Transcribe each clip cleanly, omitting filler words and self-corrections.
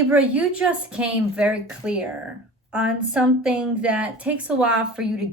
Libra, you just came very clear on something that takes a while for you to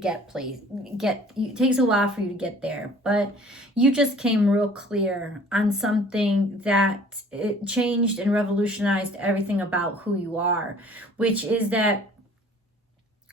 takes a while for you to get there, but you just came real clear on something that it changed and revolutionized everything about who you are, which is that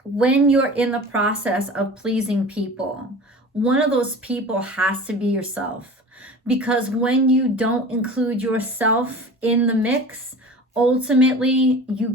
when you're in the process of pleasing people, one of those people has to be yourself. Because when you don't include yourself in the mix, ultimately you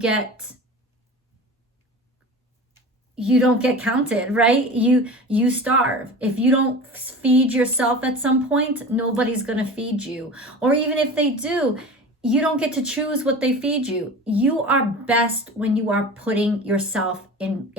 don't get counted, right? You starve. If you don't feed yourself at some point, nobody's going to feed you. Or even if they do, you don't get to choose what they feed you. You are best when you are putting yourself in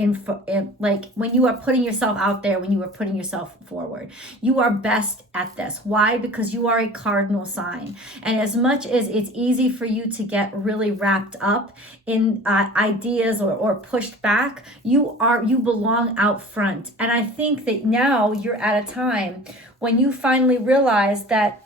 like when you are putting yourself out there, when you are putting yourself forward. You are best at this. Why? Because you are a cardinal sign. And as much as it's easy for you to get really wrapped up in ideas or pushed back, you belong out front. And I think that now you're at a time when you finally realize that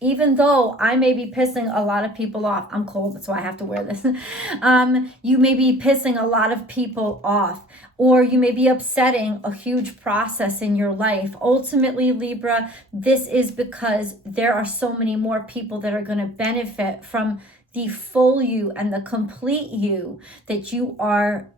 even though I may be pissing a lot of people off, I'm cold, so I have to wear this. You may be pissing a lot of people off, or you may be upsetting a huge process in your life. Ultimately, Libra, this is because there are so many more people that are going to benefit from the full you and the complete you that you are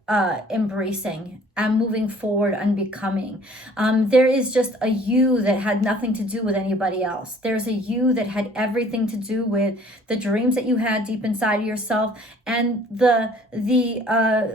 embracing and moving forward and becoming. There is just a you that had nothing to do with anybody else. There's a you that had everything to do with the dreams that you had deep inside of yourself and the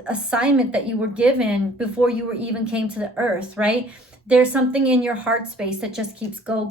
assignment that you were given before you were even came to the earth, right? There's something in your heart space that just keeps go,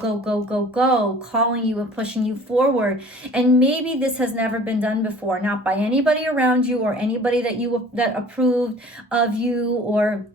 calling you and pushing you forward. And maybe this has never been done before, not by anybody around you or anybody that approved of you or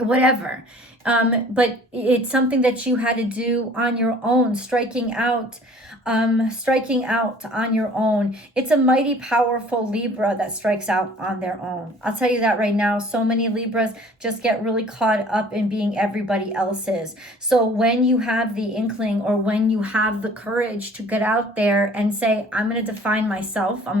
whatever. But it's something that you had to do on your own, striking out on your own. It's a mighty powerful Libra that strikes out on their own. I'll tell you that right now. So many Libras just get really caught up in being everybody else's. So when you have the inkling or when you have the courage to get out there and say, I'm going to define myself, I'm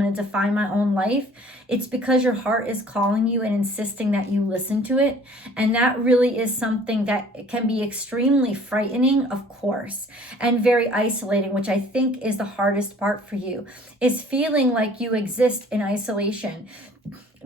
going to define my own life, it's because your heart is calling you and insisting that you listen to it. And that really is something that can be extremely frightening, of course, and very isolating, which I think is the hardest part for you, is feeling like you exist in isolation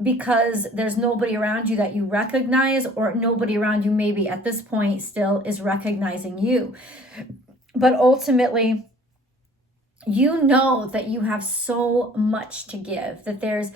because there's nobody around you that you recognize, or nobody around you maybe at this point still is recognizing you. But ultimately, you know that you have so much to give, that there's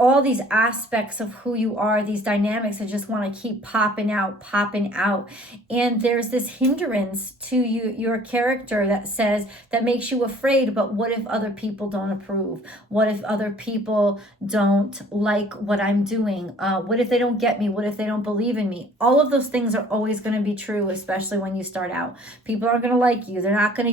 all these aspects of who you are, these dynamics that just want to keep popping out. And there's this hindrance to your character that makes you afraid, but what if other people don't approve? What if other people don't like what I'm doing? What if they don't get me? What if they don't believe in me? All of those things are always going to be true, especially when you start out. People aren't going to like you. They're not going to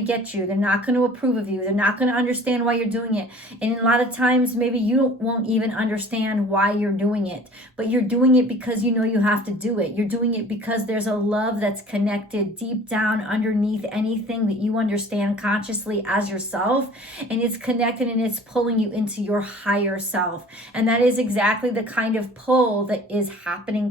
get you. They're not going to approve of you. They're not going to understand why you're doing it. And a lot of times, maybe you won't even understand why you're doing it, but you're doing it because you know you have to do it. You're doing it because there's a love that's connected deep down underneath anything that you understand consciously as yourself. And it's connected and it's pulling you into your higher self. And that is exactly the kind of pull that is happening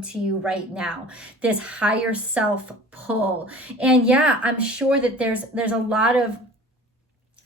to you right now. This higher self pull. And yeah, I'm sure that there's a lot of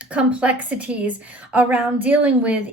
complexities around dealing with,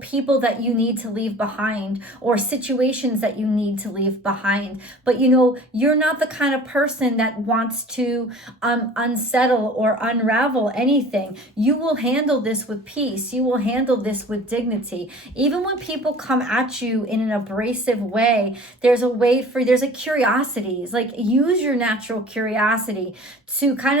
people that you need to leave behind or situations that you need to leave behind. But, you're not the kind of person that wants to unsettle or unravel anything. You will handle this with peace. You will handle this with dignity. Even when people come at you in an abrasive way, there's a curiosity. It's like, use your natural curiosity to kind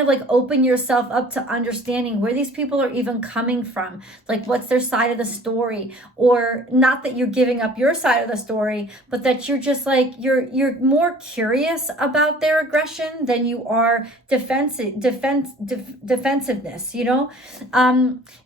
of like open yourself up to understanding where these people are even coming from, like what's their side of the story, or not that you're giving up your side of the story, but that you're just like you're more curious about their aggression than you are defensiveness.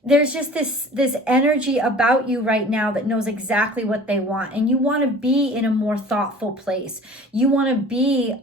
There's just this energy about you right now that knows exactly what they want, and you want to be in a more thoughtful place. You want to be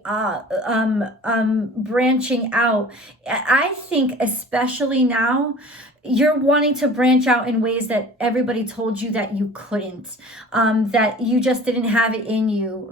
branching out. I think especially now, you're wanting to branch out in ways that everybody told you that you couldn't, that you just didn't have it in you.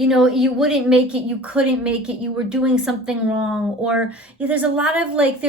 You wouldn't make it, you couldn't make it, you were doing something wrong, or there's a lot of like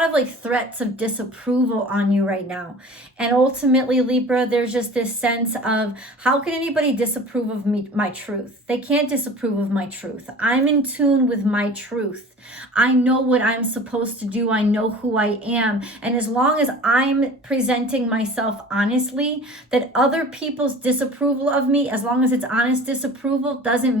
threats of disapproval on you right now. And ultimately, Libra, there's just this sense of, how can anybody disapprove of me, my truth? They can't disapprove of my truth. I'm in tune with my truth. I know what I'm supposed to do. I know who I am. And as long as I'm presenting myself honestly, that other people's disapproval of me, as long as it's honest disapproval, doesn't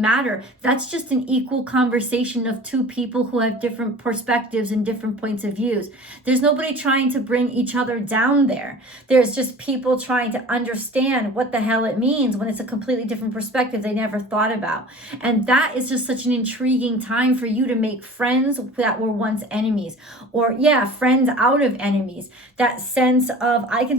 matter. That's just an equal conversation of two people who have different perspectives and different points of views. There's nobody trying to bring each other down there. There's just people trying to understand what the hell it means when it's a completely different perspective they never thought about. And that is just such an intriguing time for you to make friends that were once enemies, or friends out of enemies. That sense of, I can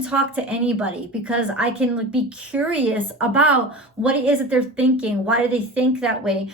talk to anybody because I can be curious about what it is that they're thinking. Why do they think that way?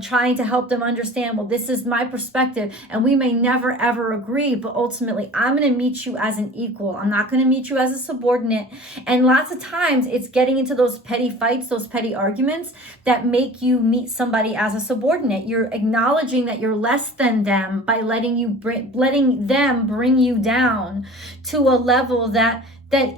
Trying to help them understand, well, this is my perspective, and we may never ever agree, but ultimately I'm going to meet you as an equal. I'm not going to meet you as a subordinate. And lots of times it's getting into those petty fights, those petty arguments that make you meet somebody as a subordinate. You're acknowledging that you're less than them by letting them bring you down to a level that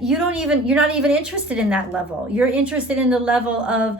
you're not even interested in that level. You're interested in the level of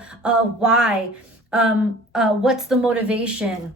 why, what's the motivation?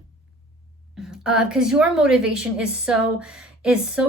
Because your motivation is so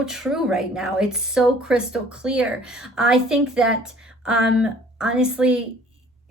true right now. It's so crystal clear. I think that honestly,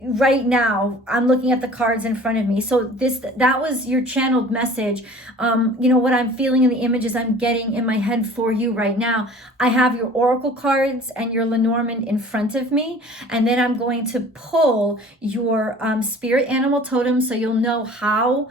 right now I'm looking at the cards in front of me. So that was your channeled message. What I'm feeling in the images I'm getting in my head for you right now. I have your oracle cards and your Lenormand in front of me, and then I'm going to pull your spirit animal totem, so you'll know how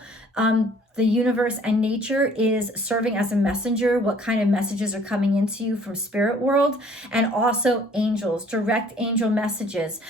the universe and nature is serving as a messenger, what kind of messages are coming into you from spirit world, and also angels, direct angel messages.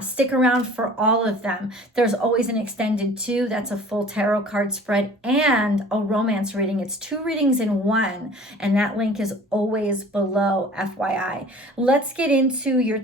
Stick around for all of them. There's always an extended 2, that's a full tarot card spread, and a romance reading. It's 2 readings in one, and that link is always below, FYI. Let's get into your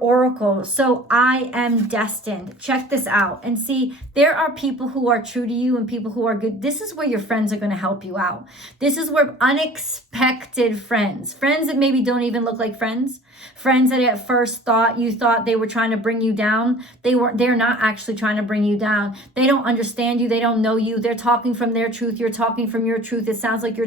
oracle. So I am destined. Check this out and see, there are people who are true to you and people who are good. This is where your friends are going to help you out. This is where unexpected friends that maybe don't even look like friends that at first you thought they were trying to bring you down. They're not actually trying to bring you down. They don't understand you. They don't know you. They're talking from their truth. You're talking from your truth. It sounds like you're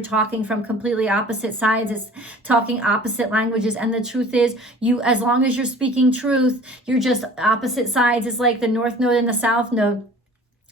talking from completely opposite sides. It's talking opposite languages. And the truth is, as long as you're speaking truth, you're just opposite sides. It's like the North Node and the South Node.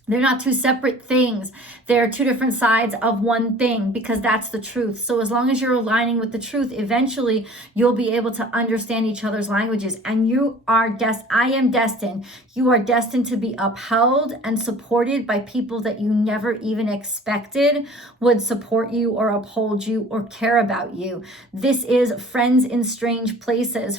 They're not two separate things. They're two different sides of one thing, because that's the truth. So as long as you're aligning with the truth, eventually you'll be able to understand each other's languages. And I am destined. You are destined to be upheld and supported by people that you never even expected would support you or uphold you or care about you. This is friends in strange places,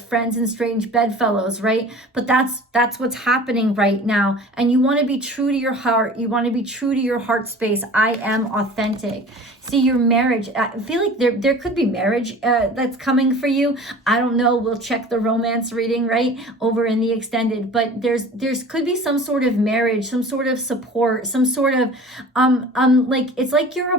friends in strange bedfellows, right? But that's what's happening right now. And you want to be true to your heart. You want to be true to your heart space. I am authentic. See, your marriage, I feel like there could be marriage that's coming for you. I don't know. We'll check the romance reading, right, over in the extended. But there's could be some sort of marriage, some sort of support, some sort of like, it's like you're a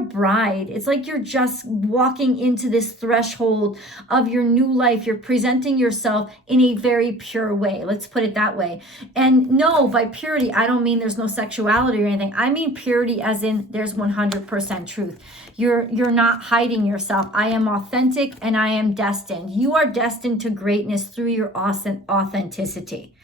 bride. It's like you're just walking into this threshold of your new life. You're presenting yourself in a very pure way. Let's put it that way. And no, by purity, I don't mean there's no sexuality or anything. I mean purity as in there's 100% truth. You're not hiding yourself. I am authentic and I am destined. You are destined to greatness through your authenticity.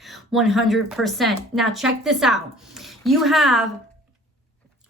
100%. Now check this out. You have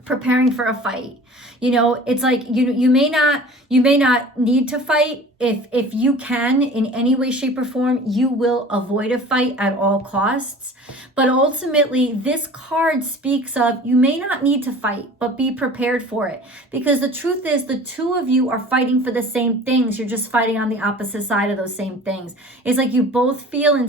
preparing for a fight. You know, it's like you may not need to fight. If you can in any way, shape, or form, you will avoid a fight at all costs. But ultimately, this card speaks of you may not need to fight, but be prepared for it. Because the truth is, the two of you are fighting for the same things. You're just fighting on the opposite side of those same things. It's like you both feel in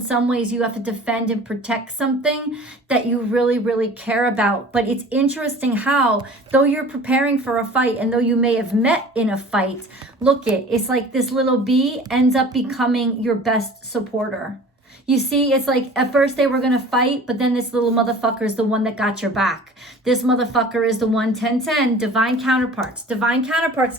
some ways you have to defend and protect something that you really, really care about. But it's interesting how, though you're preparing for a fight and though you may have met in a fight, look it's like this little bee ends up becoming your best supporter. You see, it's like at first they were going to fight, but then this little motherfucker is the one that got your back. This motherfucker is the 1-10-10, divine counterparts. Divine counterparts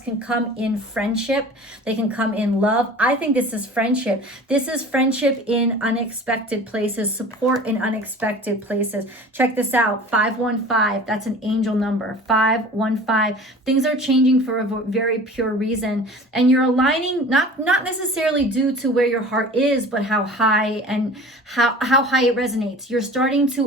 can come in friendship. They can come in love. I think this is friendship. This is friendship in unexpected places, support in unexpected places. Check this out, 515. That's an angel number, 515. Things are changing for a very pure reason. And you're aligning, not necessarily due to where your heart is, but how high and how high it resonates. You're starting to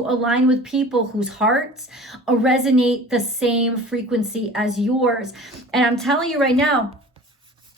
align with people whose hearts resonate the same frequency as yours. And I'm telling you right now,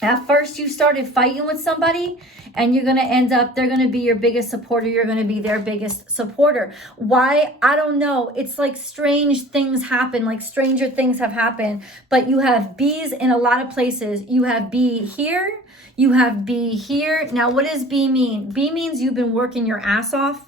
at first you started fighting with somebody and you're going to end up, they're going to be your biggest supporter. You're going to be their biggest supporter. Why? I don't know. It's like strange things happen, like stranger things have happened, but you have B's in a lot of places. You have B here. You have B here. Now, what does B mean? B means you've been working your ass off.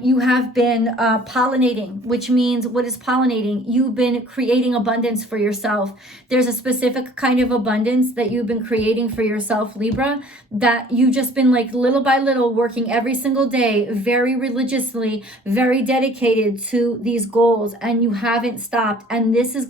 You have been pollinating, which means, what is pollinating? You've been creating abundance for yourself. There's a specific kind of abundance that you've been creating for yourself, Libra, that you've just been like little by little working every single day, very religiously, very dedicated to these goals, and you haven't stopped. And this is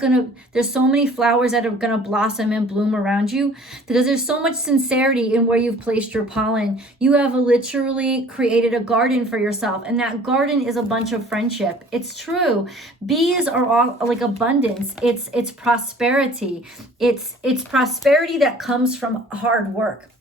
there's so many flowers that are gonna blossom and bloom around you because there's so much sincerity in where you've placed your pollen. You have literally created a garden for yourself. And that garden is a bunch of friendship. It's true. Bees are all like abundance. It's prosperity. It's prosperity that comes from hard work.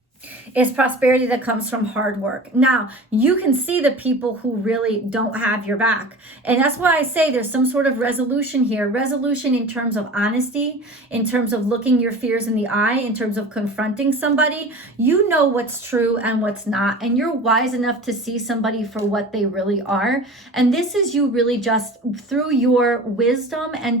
It's prosperity that comes from hard work. Now, you can see the people who really don't have your back. And that's why I say there's some sort of resolution here. Resolution in terms of honesty, in terms of looking your fears in the eye, in terms of confronting somebody. You know what's true and what's not. And you're wise enough to see somebody for what they really are. And this is you really just through your wisdom and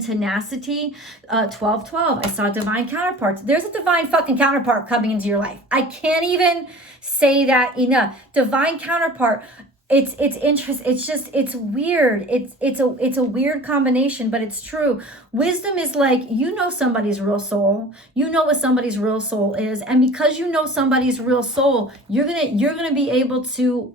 tenacity. 1212, I saw divine counterparts. There's a divine fucking counterpart coming into your life. I can't even say that enough. Divine counterpart. It's interesting. It's weird. It's a weird combination, but it's true. Wisdom is like, you know somebody's real soul. You know what somebody's real soul is. And because you know somebody's real soul, you're gonna be able to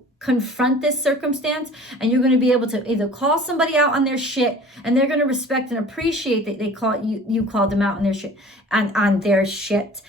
confront this circumstance, and you're going to be able to either call somebody out on their shit, and they're going to respect and appreciate that you called them out on their shit and on their shit.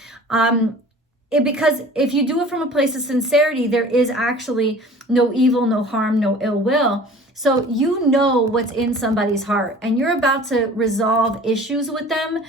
Because if you do it from a place of sincerity, there is actually no evil, no harm, no ill will. So you know what's in somebody's heart, and you're about to resolve issues with them,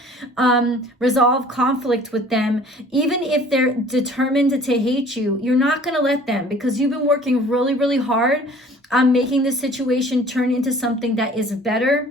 resolve conflict with them. Even if they're determined to hate you, you're not going to let them, because you've been working really, really hard on making the situation turn into something that is better,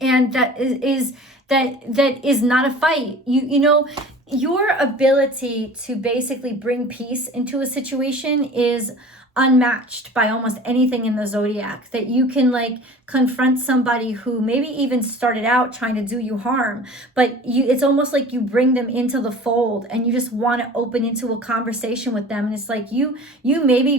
and that is not a fight. You know, your ability to basically bring peace into a situation is unmatched by almost anything in the zodiac. That you can like confront somebody who maybe even started out trying to do you harm, but it's almost like you bring them into the fold and you just want to open into a conversation with them. And it's like, you maybe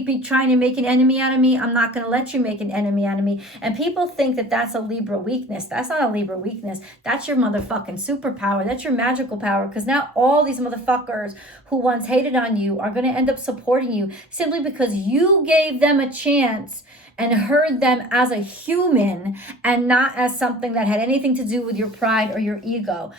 be trying to make an enemy out of me. I'm not going to let you make an enemy out of me. And people think that that's a Libra weakness. That's not a Libra weakness. That's your motherfucking superpower. That's your magical power. Because now all these motherfuckers who once hated on you are going to end up supporting you simply because you gave them a chance and heard them as a human and not as something that had anything to do with your pride or your ego.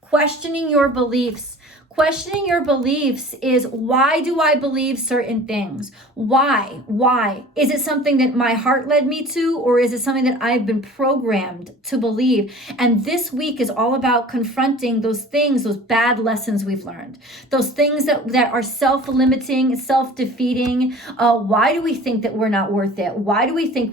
Questioning your beliefs, Questioning your beliefs is, why do I believe certain things? Why? Why? Is it something that my heart led me to, or is it something that I've been programmed to believe? And this week is all about confronting those things, those bad lessons we've learned, those things that are self-limiting, self-defeating. Why do we think that we're not worth it? Why do we think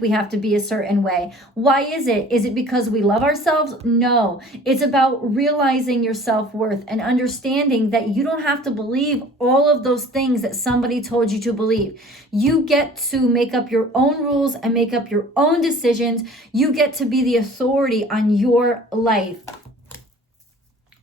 we have to be a certain way? Why is it? Is it because we love ourselves? No. It's about realizing your self-worth and understanding that you don't have to believe all of those things that somebody told you to believe. You get to make up your own rules and make up your own decisions. You get to be the authority on your life.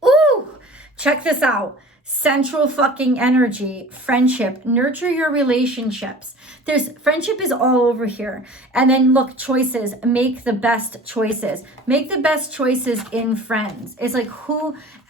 Ooh, check this out. Central fucking energy, friendship, nurture your relationships. Friendship is all over here. And then look, choices, make the best choices. Make the best choices in friends. It's like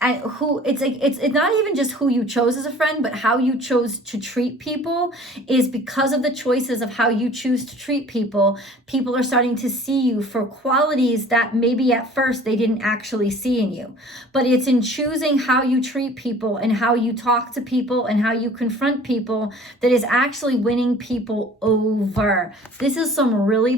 it's not even just who you chose as a friend, but how you chose to treat people. Is because of the choices of how you choose to treat people, people are starting to see you for qualities that maybe at first they didn't actually see in you. But it's in choosing how you treat people and how you talk to people and how you confront people that is actually winning people over. This is some really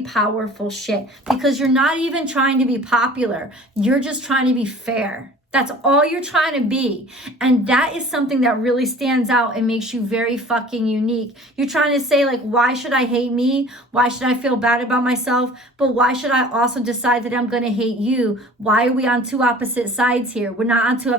powerful shit, because you're not even trying to be popular. You're just trying to be fair. That's all you're trying to be. And that is something that really stands out and makes you very fucking unique. You're trying to say, like, why should I hate me? Why should I feel bad about myself? But why should I also decide that I'm going to hate you? Why are we on two opposite sides here? We're not on two.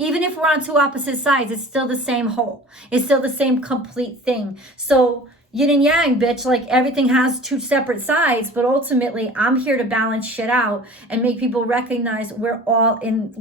Even if we're on two opposite sides, it's still the same whole. It's still the same complete thing. So yin and yang, bitch, like everything has two separate sides, but ultimately I'm here to balance shit out and make people recognize we're all in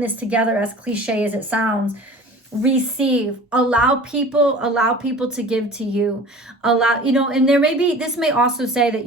this together, as cliche as it sounds. Receive, allow people to give to you, and this may also say that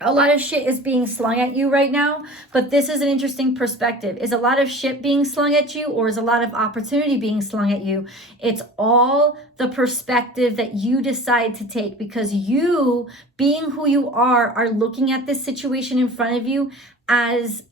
a lot of shit is being slung at you right now, but this is an interesting perspective. Is a lot of shit being slung at you, or is a lot of opportunity being slung at you? It's all the perspective that you decide to take, because you, being who you are looking at this situation in front of you as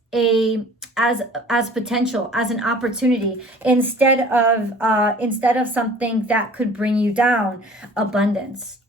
potential, as an opportunity, instead of something that could bring you down. Abundance.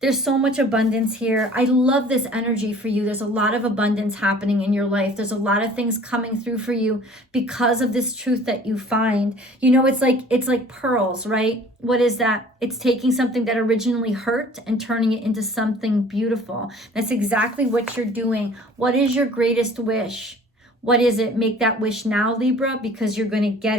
There's so much abundance here. I love this energy for you. There's a lot of abundance happening in your life. There's a lot of things coming through for you because of this truth that you find. It's like pearls, right? What is that? It's taking something that originally hurt and turning it into something beautiful. That's exactly what you're doing. What is your greatest wish? What is it? Make that wish now, Libra, because you're going to get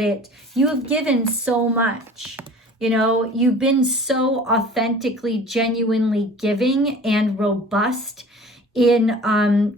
it. You have given so much. You've been so authentically, genuinely giving and robust in the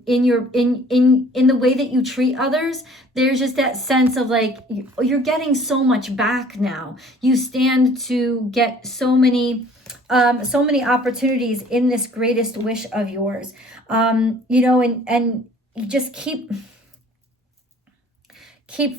way that you treat others. There's just that sense of like, you're getting so much back now. You stand to get so many opportunities in this greatest wish of yours. And you just keep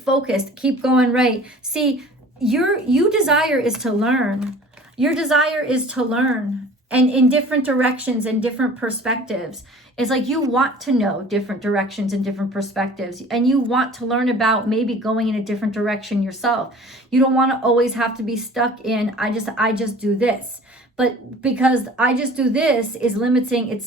focused, keep going right. See, your desire is to learn. Your desire is to learn, and in different directions and different perspectives. It's like you want to know different directions and different perspectives, and you want to learn about maybe going in a different direction yourself. You don't want to always have to be stuck in, I just do this. But because I just do this is limiting, it's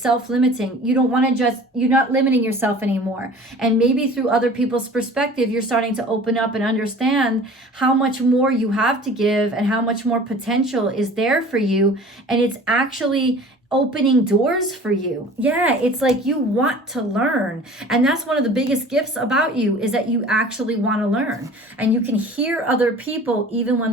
self-limiting. You're not limiting yourself anymore. And maybe through other people's perspective, you're starting to open up and understand how much more you have to give and how much more potential is there for you. And it's actually opening doors for you. Yeah, it's like you want to learn. And that's one of the biggest gifts about you, is that you actually want to learn. And you can hear other people even when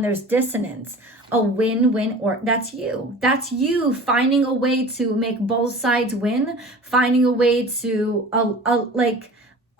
there's dissonance. A win-win, or that's you finding a way to make both sides win, finding a way to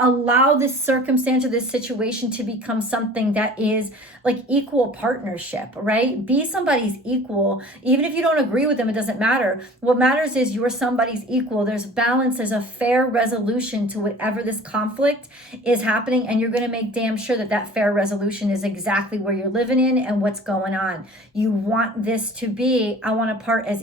allow this circumstance or this situation to become something that is like equal partnership, right? Be somebody's equal. Even if you don't agree with them, it doesn't matter. What matters is you're somebody's equal. There's balance. There's a fair resolution to whatever this conflict is happening. And you're going to make damn sure that that fair resolution is exactly where you're living in and what's going on. You want this to be, I want to part as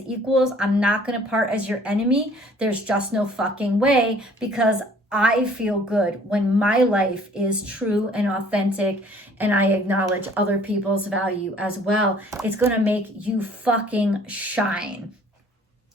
equals. I'm not going to part as your enemy. There's just no fucking way, because I feel good when my life is true and authentic and I acknowledge other people's value as well. It's going to make you fucking shine.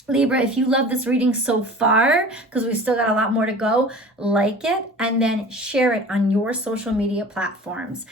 Libra, if you love this reading so far, because we've still got a lot more to go, like it and then share it on your social media platforms.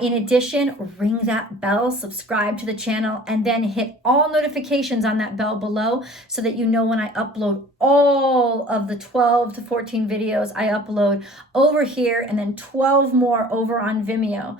In addition, ring that bell, subscribe to the channel, and then hit all notifications on that bell below so that you know when I upload all of the 12 to 14 videos I upload over here and then 12 more over on Vimeo.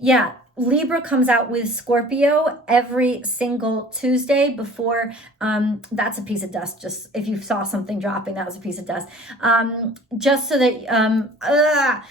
Yeah. Libra comes out with Scorpio every single Tuesday before, that's a piece of dust. Just if you saw something dropping, that was a piece of dust. Just so that,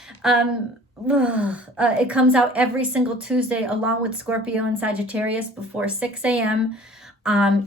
it comes out every single Tuesday along with Scorpio and Sagittarius before 6 a.m.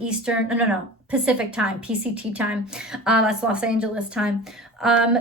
Eastern, no, Pacific time, PCT time. That's Los Angeles time.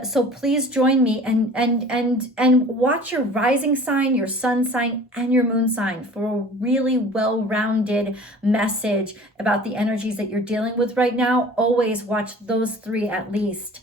So please join me and watch your rising sign, your sun sign, and your moon sign for a really well-rounded message about the energies that you're dealing with right now. Always watch those three at least.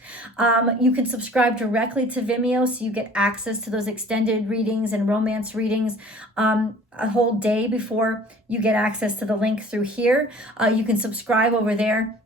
You can subscribe directly to Vimeo so you get access to those extended readings and romance readings a whole day before you get access to the link through here. You can subscribe over there.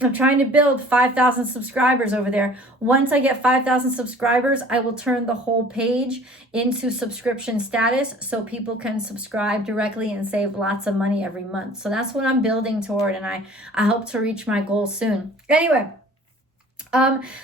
I'm trying to build 5,000 subscribers over there. Once I get 5,000 subscribers, I will turn the whole page into subscription status so people can subscribe directly and save lots of money every month. So that's what I'm building toward, and I hope to reach my goal soon. Anyway,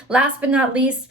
last but not least,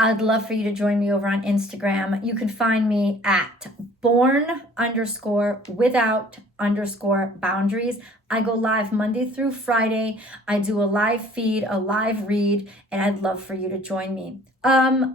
I'd love for you to join me over on Instagram. You can find me at born_without_boundaries. I go live Monday through Friday. I do a live feed, a live read, and I'd love for you to join me.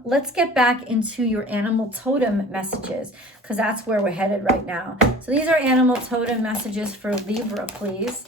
Let's get back into your animal totem messages because that's where we're headed right now. So these are animal totem messages for Libra, please.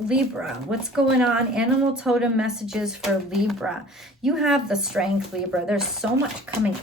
Libra, what's going on? Animal totem messages for Libra. You have the strength, Libra. There's so much coming.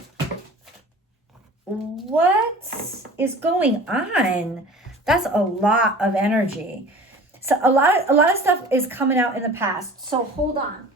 What is going on? That's a lot of energy. So a lot of stuff is coming out in the past. So hold on.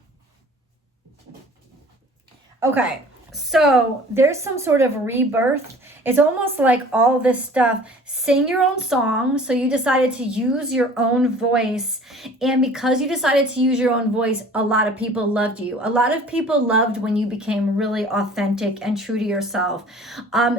Okay, so there's some sort of rebirth. It's almost like all this stuff. Sing your own song. So you decided to use your own voice. And because you decided to use your own voice, a lot of people loved you. A lot of people loved when you became really authentic and true to yourself.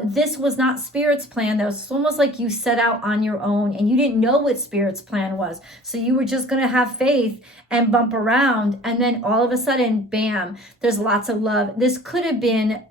This was not Spirit's plan. That was almost like you set out on your own and you didn't know what Spirit's plan was. So you were just going to have faith and bump around. And then all of a sudden, bam, there's lots of love. This could have been,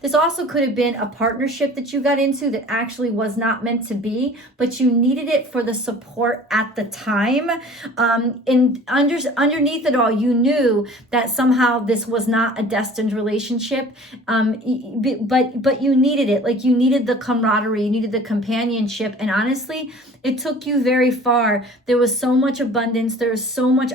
this also could have been a partnership that you got into that actually was not meant to be, but you needed it for the support at the time. And underneath it all, you knew that somehow this was not a destined relationship, but you needed it. Like you needed the camaraderie, you needed the companionship, and honestly, it took you very far. There was so much abundance. There was so much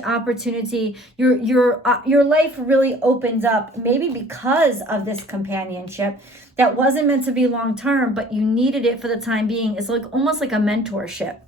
opportunity. Your life really opened up, maybe because of this companionship that wasn't meant to be long term, but you needed it for the time being. It's like almost like a mentorship.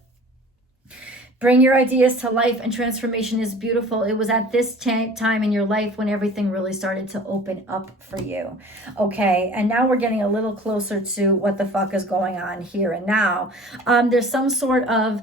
Bring your ideas to life, and transformation is beautiful. It was at this time in your life when everything really started to open up for you. Okay, and now we're getting a little closer to what the fuck is going on here and now. There's some sort of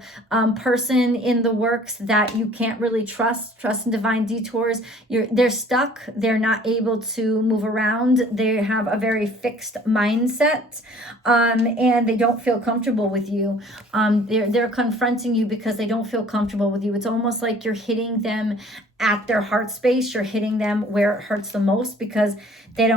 person in the works that you can't really trust in divine detours. They're stuck. They're not able to move around. They have a very fixed mindset, and they don't feel comfortable with you. They're confronting you because they don't feel comfortable with you. It's almost like you're hitting them at their heart space. You're hitting them where it hurts the most because they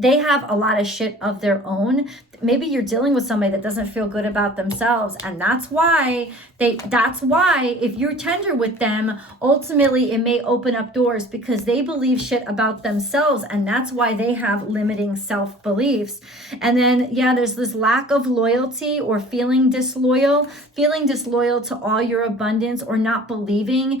have a lot of shit of their own. Maybe you're dealing with somebody that doesn't feel good about themselves, and that's why if you're tender with them, ultimately it may open up doors because they believe shit about themselves, and that's why they have limiting self-beliefs. And then there's this lack of loyalty or feeling disloyal to all your abundance, or not believing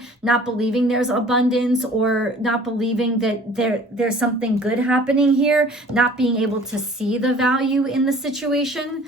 there's abundance, or not believing that there's something good happening here, not being able to see the value in the situation.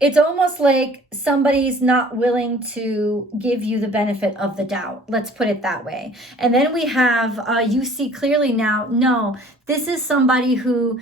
It's almost like somebody's not willing to give you the benefit of the doubt. Let's put it that way. And then we have, you see clearly now, no, this is somebody who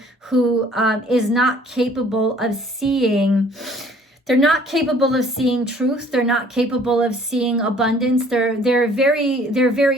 is not capable of seeing. They're not capable of seeing truth. They're not capable of seeing abundance. They're very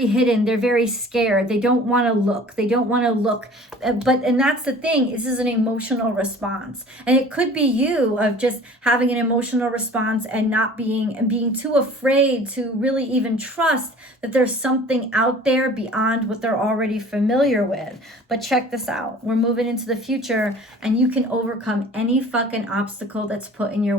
hidden. They're very scared. They don't want to look. They don't want to look. And that's the thing. This is an emotional response. And it could be you of just having an emotional response and not being too afraid to really even trust that there's something out there beyond what they're already familiar with. But check this out. We're moving into the future, and you can overcome any fucking obstacle that's put in your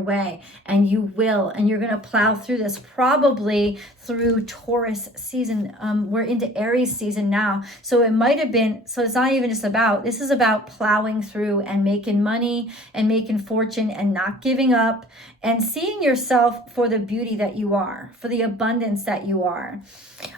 way. And you will, and you're going to plow through this, probably through Taurus season. We're into Aries season now, so it might have been, so it's not even just about, this is about plowing through and making money and making fortune and not giving up and seeing yourself for the beauty that you are, for the abundance that you are.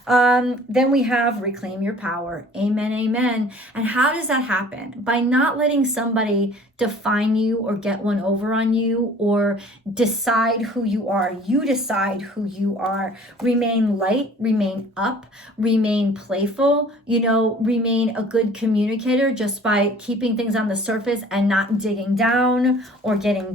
Then we have reclaim your power. Amen, amen. And how does that happen? By not letting somebody define you or get one over on you or decide who you are. You decide who you are. Remain light, remain up, remain playful, remain a good communicator just by keeping things on the surface and not digging down or getting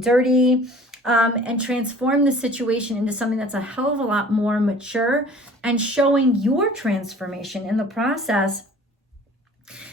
dirty. And transform the situation into something that's a hell of a lot more mature and showing your transformation in the process.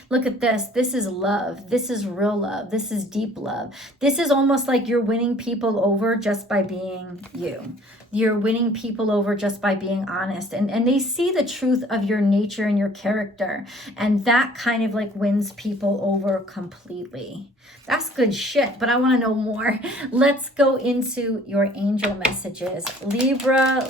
Look at this. This is love. This is real love. This is deep love. This is almost like you're winning people over just by being you. You're winning people over just by being honest. And they see the truth of your nature and your character. And that kind of like wins people over completely. That's good shit, but I want to know more. Let's go into your angel messages. Libra,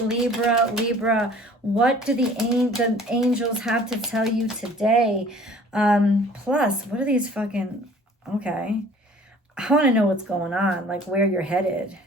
Libra, Libra. What do the angels have to tell you today? Plus, what are these fucking, okay. I want to know what's going on, like where you're headed.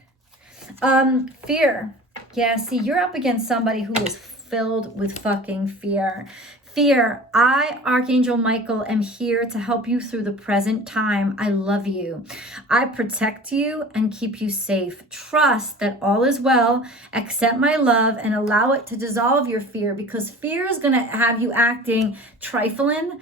Fear. Yeah, see, you're up against somebody who is filled with fucking fear. Fear. I, Archangel Michael, am here to help you through the present time. I love you. I protect you and keep you safe. Trust that all is well. Accept my love and allow it to dissolve your fear, because fear is going to have you acting trifling,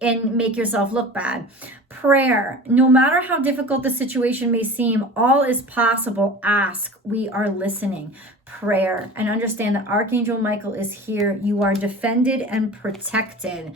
and make yourself look bad. Prayer. No matter how difficult the situation may seem, all is possible. Ask. We are listening. Prayer. And understand that Archangel Michael is here. You are defended and protected.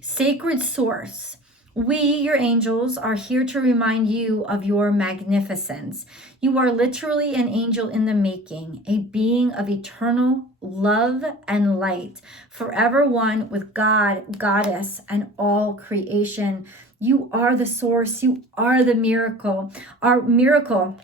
Sacred source. We, your angels, are here to remind you of your magnificence. You are literally an angel in the making, a being of eternal love and light, forever one with God, Goddess, and all creation. You are the source. You are the miracle. Our miracle.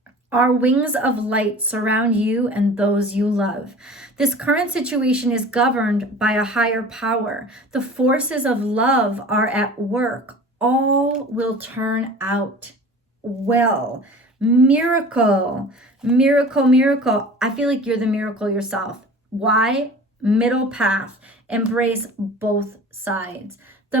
Our wings of light surround you and those you love. This current situation is governed by a higher power. The forces of love are at work. All will turn out well. Miracle, miracle, miracle. I feel like you're the miracle yourself. Why? Middle path. Embrace both sides. The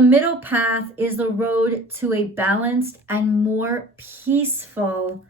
middle path is the road to a balanced and more peaceful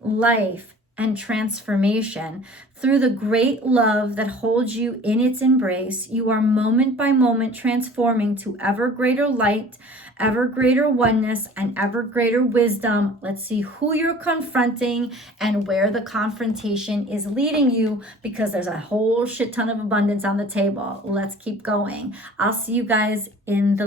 life and transformation. Through the great love that holds you in its embrace, you are moment by moment transforming to ever greater light, ever greater oneness, and ever greater wisdom. Let's see who you're confronting and where the confrontation is leading you, because there's a whole shit ton of abundance on the table. Let's keep going. I'll see you guys in the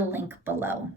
link below.